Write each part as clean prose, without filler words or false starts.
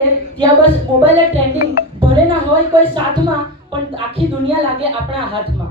ત્યાં બસ mobile trending ભલે ના હોય કોઈ સાથમાં પણ આખી દુનિયા લાગે આપણા હાથમાં.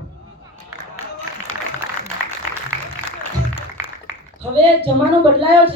હવે જમાનો બદલાયો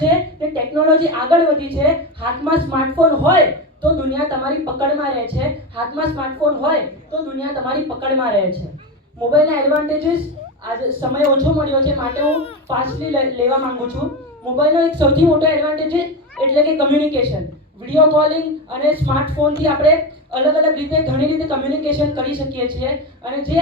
છે કે ટેકનોલોજી આગળ વધી છે. હાથમાં સ્માર્ટફોન હોય તો દુનિયા તમારી પકડમાં રહે છે. હાથમાં સ્માર્ટફોન હોય તો દુનિયા તમારી પકડમાં રહે છે. મોબાઈલના એડવાન્ટેજીસ આજે સમય ઓછો મળ્યો છે માટે હું ફાસ્ટલી લેવા માંગુ છું. મોબાઈલનો એક સૌથી મોટો એડવાન્ટેજ એટલે કે કમ્યુનિકેશન. વિડીયો કોલિંગ અને સ્માર્ટફોનથી આપણે અલગ અલગ રીતે ઘણી રીતે કમ્યુનિકેશન કરી શકીએ છીએ અને જે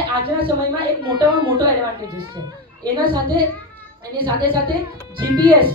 આજના સમયમાં એક મોટામાં મોટો એડવાન્ટેજીસ છે. એની સાથે જીપીએસ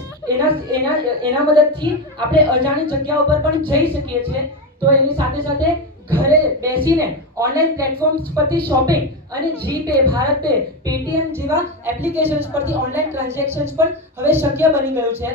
એના મદદથી આપણે અજાણી જગ્યાઓ પર પણ જઈ શકીએ છીએ. તો એની સાથે ઘરે બેસીને ઓનલાઈન પ્લેટફોર્મ્સ પરથી શોપિંગ અને જીપે, ભારતપે, પેટીએમ જેવા એપ્લિકેશન્સ પરથી ઓનલાઈન ટ્રાન્ઝેક્શન્સ પણ હવે શક્ય બની ગયું છે.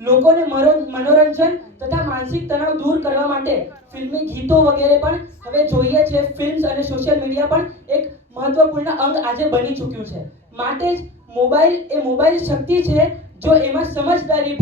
લોકોને મનોરંજન તથા માનસિક તણાવ દૂર કરવા માટે ફિલ્મી ગીતો વગેરે પણ હવે જોઈએ છે. ફિલ્મ્સ અને સોશિયલ મીડિયા પણ એક મહત્વપૂર્ણ અંગ આજે બની ચૂક્યું છે. માટે જ મોબાઈલ શક્તિ છે જો એમાં સમજદારી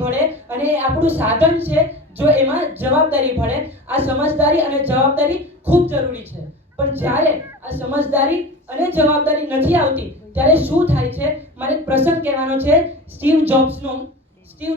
ભળે અને એ આપણું સાધન છે જો એમાં જવાબદારી ભળે. આ સમજદારી અને જવાબદારી ખૂબ જરૂરી છે. પણ જ્યારે આ સમજદારી અને જવાબદારી નથી આવતી ત્યારે શું થાય છે? મારે એક પ્રસંગ કહેવાનો છે સ્ટીવ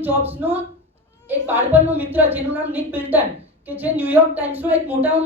જોબ્સનો એક બાળપણનો મિત્ર જેનું નામ નિક બિલ્ટન, કે જે ન્યુયોર્ક ટાઈમ્સનો એક મોટામાં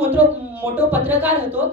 મોટો પત્રકાર હતો.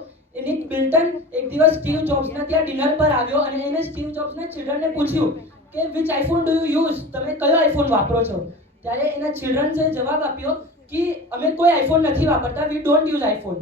નિક બિલ્ટન એક દિવસ સ્ટીવ જોબ્સના ત્યાં ડિનર પર આવ્યો અને એને સ્ટીવ જોબ્સના ચિલ્ડ્રનને પૂછ્યું કે which iPhone do you use, તમે કયો આઈફોન વાપરો છો? ત્યારે એના ચિલ્ડ્રન્સે જવાબ આપ્યો કે અમે કોઈ આઈફોન નથી વાપરતા, વી ડોન્ટ યુઝ આઈફોન.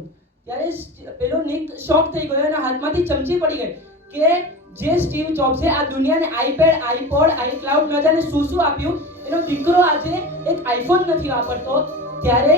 ત્યારે પેલો નિક શોક થઈ ગયો, એના હાથમાંથી ચમચી પડી ગઈ કે જે સ્ટીવ જોબ્સે આ દુનિયાને આઈપેડ, આઈપોડ, આઈક્લાઉડ ન જાણે શું આપ્યું, એનો દીકરો આજે એક આઈફોન નથી વાપરતો. ત્યારે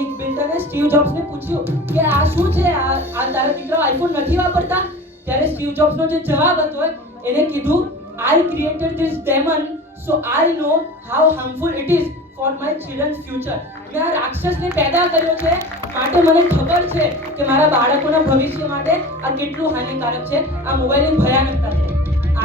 નિક બિલ્ટને સ્ટીવ જોબ્સને પૂછ્યું કે આ શું છે, આ તારા દીકરો આઈફોન નથી વાપરતા? ત્યારે સ્ટીવ જોબ્સનો જે જવાબ હતો એને કીધું, I created this demon so I know how harmful it is for my children's future. મેં આ રાક્ષસને પેદા કર્યો છે માટે મને ખબર છે કે મારા બાળકોના ભવિષ્ય માટે આ કેટલું હાનિકારક છે, આ મોબાઈલની ભયાનકતા છે.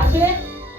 આજે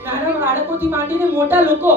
નાના બાળકોથી માંડીને મોટા લોકો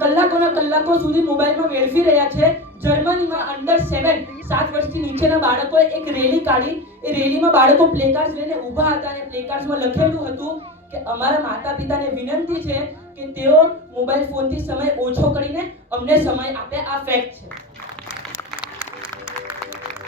કલાકો સુધી મોબાઈલમાં વેડફી રહ્યા છે. જર્મનીમાં અંડર 7 વર્ષથી નીચેના બાળકોએ એક રેલી કાઢી. એ રેલીમાં બાળકો પ્લેકાર્ડ્સ લઈને ઊભા હતા અને પ્લેકાર્ડ્સમાં લખેલું હતું કે અમારા માતા પિતાને વિનંતી છે કે તેઓ મોબાઈલ ફોનથી સમય ઓછો કરીને અમને સમય આપે. આ ફેક્ટ છે.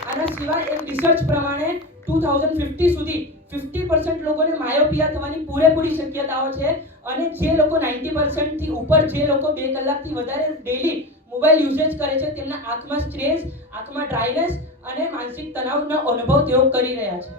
આના સિવાય એક રિસર્ચ પ્રમાણે 2050 સુધી 50% લોકોને માયોપિયા થવાની પૂરેપૂરી શક્યતાઓ છે અને જે લોકો 90% થી ઉપર, જે લોકો 2 કલાકથી વધારે ડેઈલી મોબાઈલ યુઝેજ કરે છે, તેમના આંખમાં સ્ટ્રેસ, આંખમાં ડ્રાયનેસ અને માનસિક તણાવનો અનુભવ તેઓ કરી રહ્યા છે.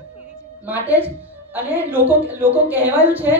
માટે જ અને લોકો કહેવાયું છે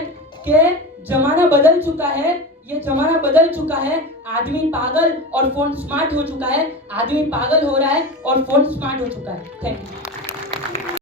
કે जमाना बदल चुका है, ये जमाना बदल चुका है, आदमी पागल और फोन स्मार्ट हो चुका है, आदमी पागल हो रहा है और फोन स्मार्ट हो चुका है. Thank you.